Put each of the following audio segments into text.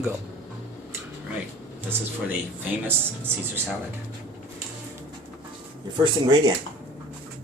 Go. Right, this is for the famous Caesar salad. Your first ingredient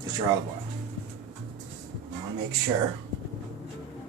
is your olive oil. You want to make sure,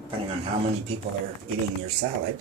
depending on how many people are eating your salad,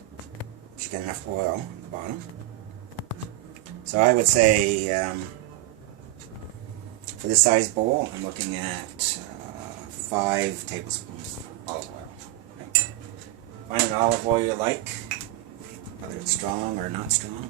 that you get enough oil at the bottom. So I would say, for this size bowl, I'm looking at 5 tablespoons of olive oil. Okay. Find an olive oil you like, whether it's strong or not strong.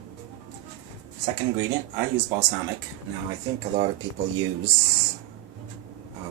Second ingredient, I use balsamic. Now I think a lot of people use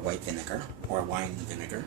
white vinegar or wine vinegar,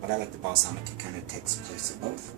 but I like the balsamic. It kind of takes the place of both.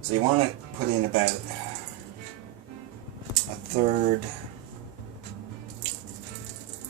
So you want to put in about a third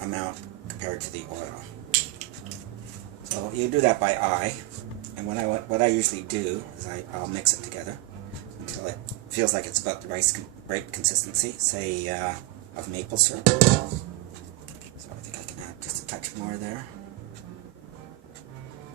amount compared to the oil. So you do that by eye, and what I usually do is I'll mix it together until it feels like it's about the right consistency, say of maple syrup. So I think I can add just a touch more there.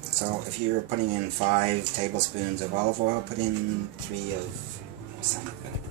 So if you're putting in 5 tablespoons of olive oil, put in 3 of balsamic vinegar.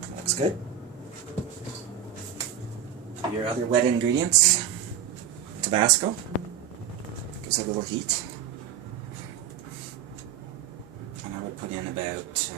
That looks good. Your other wet ingredients, Tabasco, gives a little heat. And I would put in about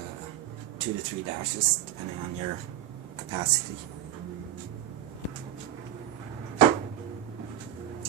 2 to 3 dashes, depending on your capacity.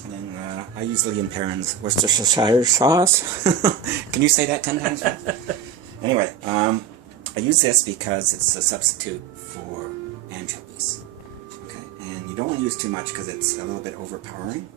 And then I use Lee & Perrins Worcestershire sauce. Can you say that 10 times fast? Anyway, I use this because it's a substitute for anchovies. Okay, and you don't want to use too much because it's a little bit overpowering.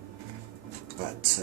But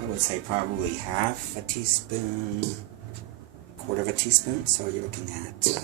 I would say probably half a teaspoon, quarter of a teaspoon. So you're looking at a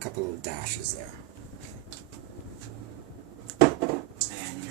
couple of dashes there.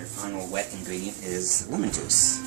Final wet ingredient is lemon juice.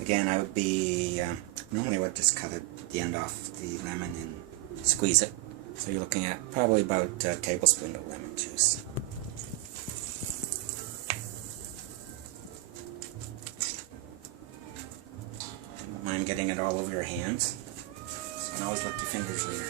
Again, I would be normally I would just cut the end off the lemon and squeeze it. So you're looking at probably about a tablespoon of lemon juice. Don't mind getting it all over your hands. So you can always lift your fingers later.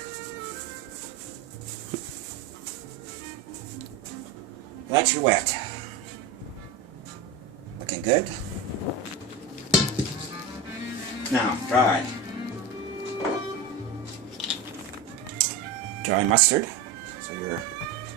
That's your wet. Looking good. Now, dry. Dry mustard. So you're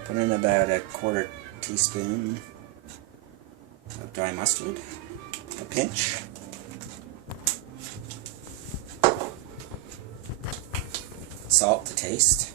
putting in about a quarter teaspoon of dry mustard. A pinch. Salt to taste.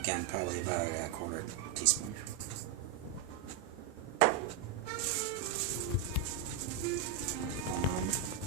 Again, probably about a quarter teaspoon.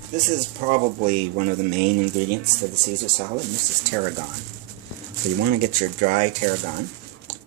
This is probably one of the main ingredients for the Caesar salad, and this is tarragon. So you want to get your dry tarragon.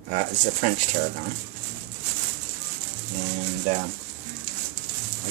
It's a French tarragon. And I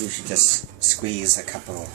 usually just squeeze a couple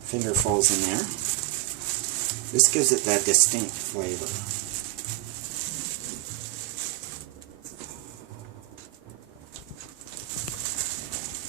fingerfuls in there. This gives it that distinct flavor.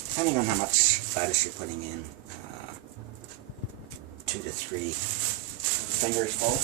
Depending on how much lettuce you're putting in, 2 to 3 fingers full.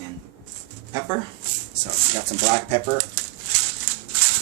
And pepper. So you got some black pepper. You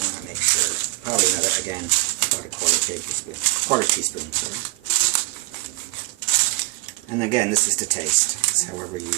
want to make sure, probably another, again, about a quarter teaspoon, sorry. And again, this is to taste. It's however you're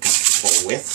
comfortable with.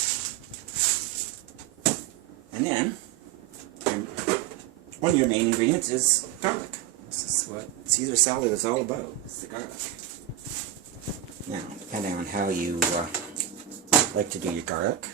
And then one of your main ingredients is garlic. This is what Caesar salad is all about. It's the garlic. Now, depending on how you like to do your garlic,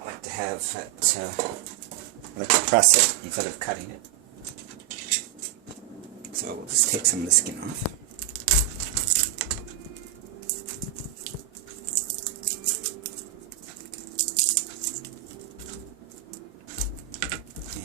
I like to have it, I like to press it instead of cutting it. So we'll just take some of the skin off.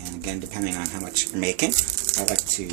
And again, depending on how much you're making, I like to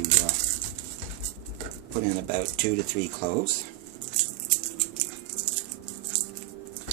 put in about 2 to 3 cloves.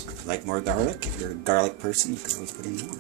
If you like more garlic, if you're a garlic person, you can always put in more.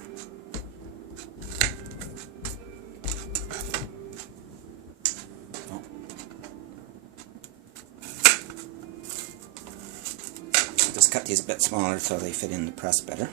these a bit smaller so they fit in the press better.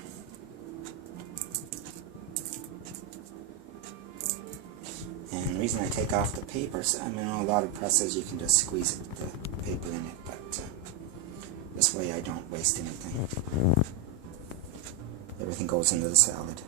And the reason I take off the papers, I mean, a lot of presses you can just squeeze the paper in it, but this way I don't waste anything. Everything goes into the salad.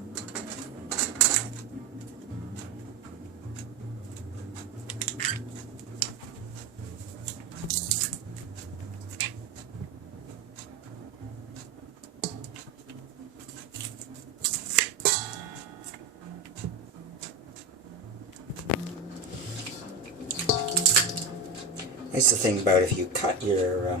That's the thing about if you cut your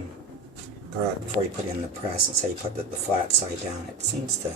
garlic before you put it in the press, and say you put the flat side down, it seems to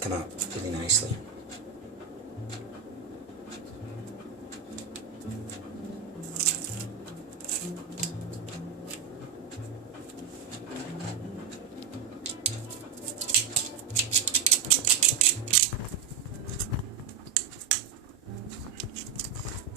come out really nicely.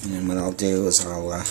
And then what I'll do is I'll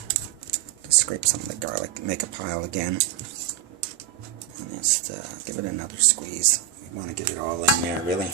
scrape some of the garlic, make a pile again, and just give it another squeeze. We want to get it all in there, really.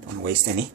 Don't want to waste any.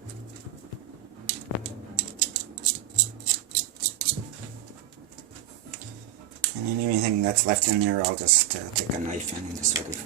And then anything that's left in there, I'll just take a knife in and just sort of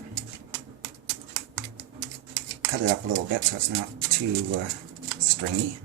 cut it up a little bit so it's not too stringy.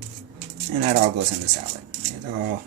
And that all goes in the salad. It all,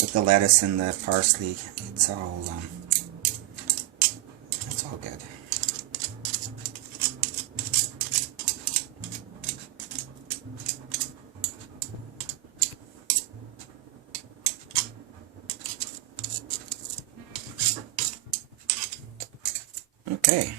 with the lettuce and the parsley, it's all good. Okay.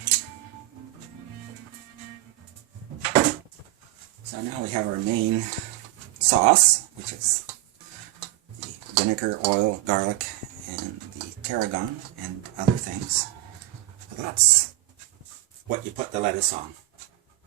So now we have our main sauce, which is the vinegar, oil, garlic, and the tarragon, and other things. So that's what you put the lettuce on.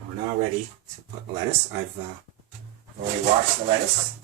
We're now ready to put the lettuce. I've already washed the lettuce.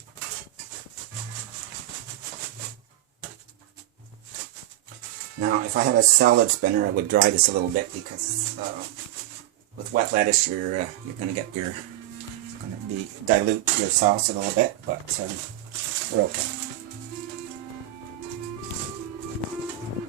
Now, if I had a salad spinner, I would dry this a little bit, because with wet lettuce, you're going to get your dilute your sauce a little bit, but we're okay.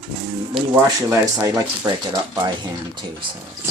And when you wash your lettuce, I like to break it up by hand too, so it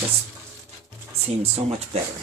just seems so much better.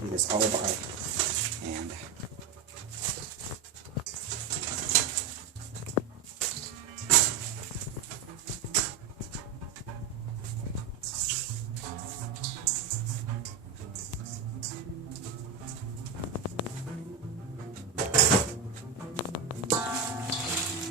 Do this all by hand.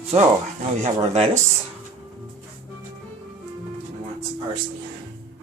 So, now we have our lettuce. We want some parsley.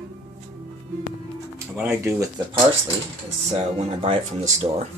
And what I do with the parsley is when I buy it from the store,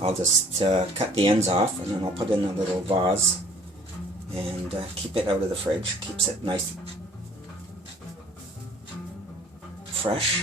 I'll just cut the ends off, and then I'll put it in a little vase and keep it out of the fridge. Keeps it nice, fresh.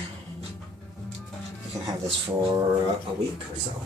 You can have this for a week or so.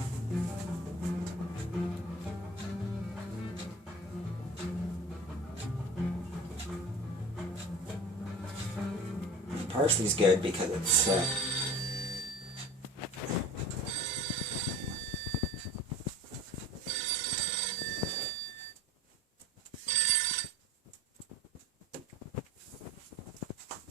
Parsley's good because it's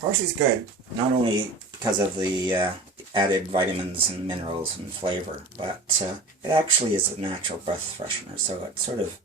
parsley's good not only because of the added vitamins and minerals and flavor, but it actually is a natural breath freshener, so it sort of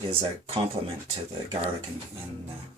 is a complement to the garlic and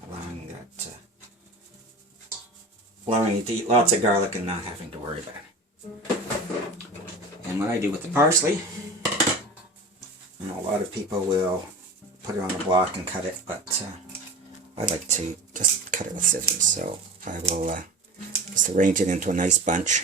allowing you to eat lots of garlic and not having to worry about it. And what I do with the parsley, you know, a lot of people will put it on a block and cut it, but I like to just cut it with scissors. So I will just arrange it into a nice bunch,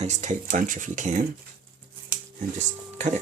nice tight bunch if you can, and just cut it.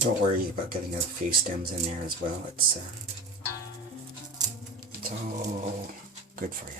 Don't worry about getting a few stems in there as well. It's all good for you.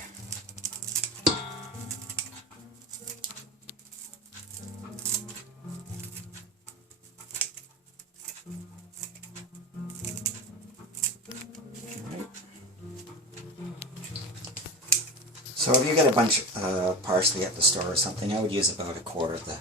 So if you get a bunch of parsley at the store or something, I would use about a quarter of the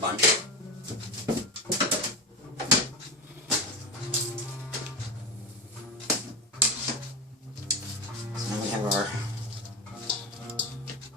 bunch. So now we have our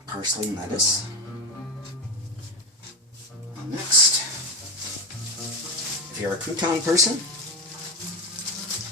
parsley and lettuce. And next, if you're a crouton person,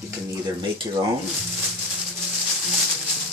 you can either make your own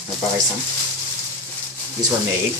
or buy some. These were made.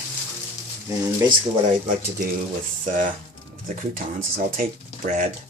And basically what I like to do with the croutons is I'll take bread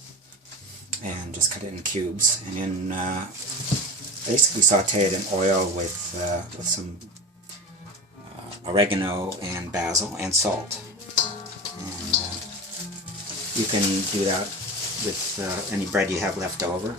and just cut it in cubes, and then basically saute it in oil with some oregano and basil and salt. And you can do that with any bread you have left over.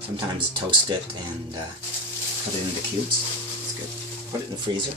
Sometimes toast it and cut it into cubes. It's good. Put it in the freezer.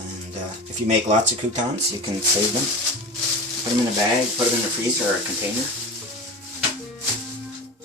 And if you make lots of croutons, you can save them. Put them in a bag, put them in the freezer or a container.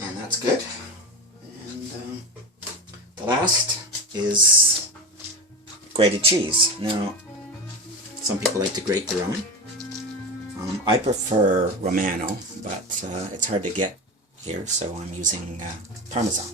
And that's good. And the last is grated cheese. Now, some people like to grate their own. I prefer Romano, but it's hard to get here, so I'm using Parmesan.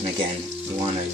And again, you want to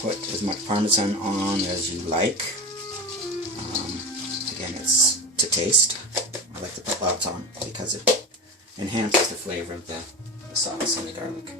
put as much Parmesan on as you like. Again, it's to taste. I like to put lots on because it enhances the flavor of the sauce and the garlic.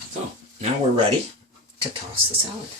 So, now we're ready to toss the salad.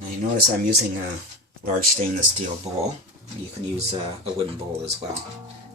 Now you notice I'm using a large stainless steel bowl. You can use a wooden bowl as well.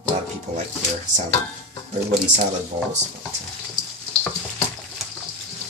A lot of people like their wooden salad bowls, but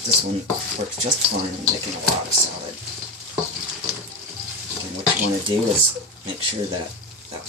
this one works just fine in making a lot of salad. And what you want to do is make sure that that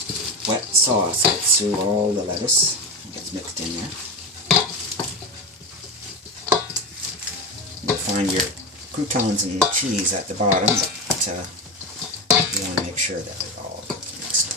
wet sauce gets through all the lettuce and gets mixed in there. You'll find your croutons and cheese at the bottom, but you want to make sure that it all gets mixed up.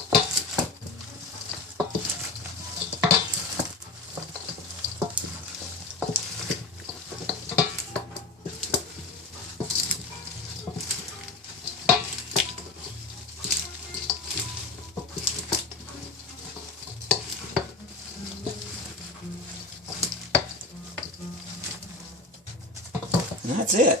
And that's it.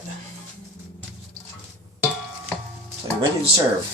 So you're ready to serve.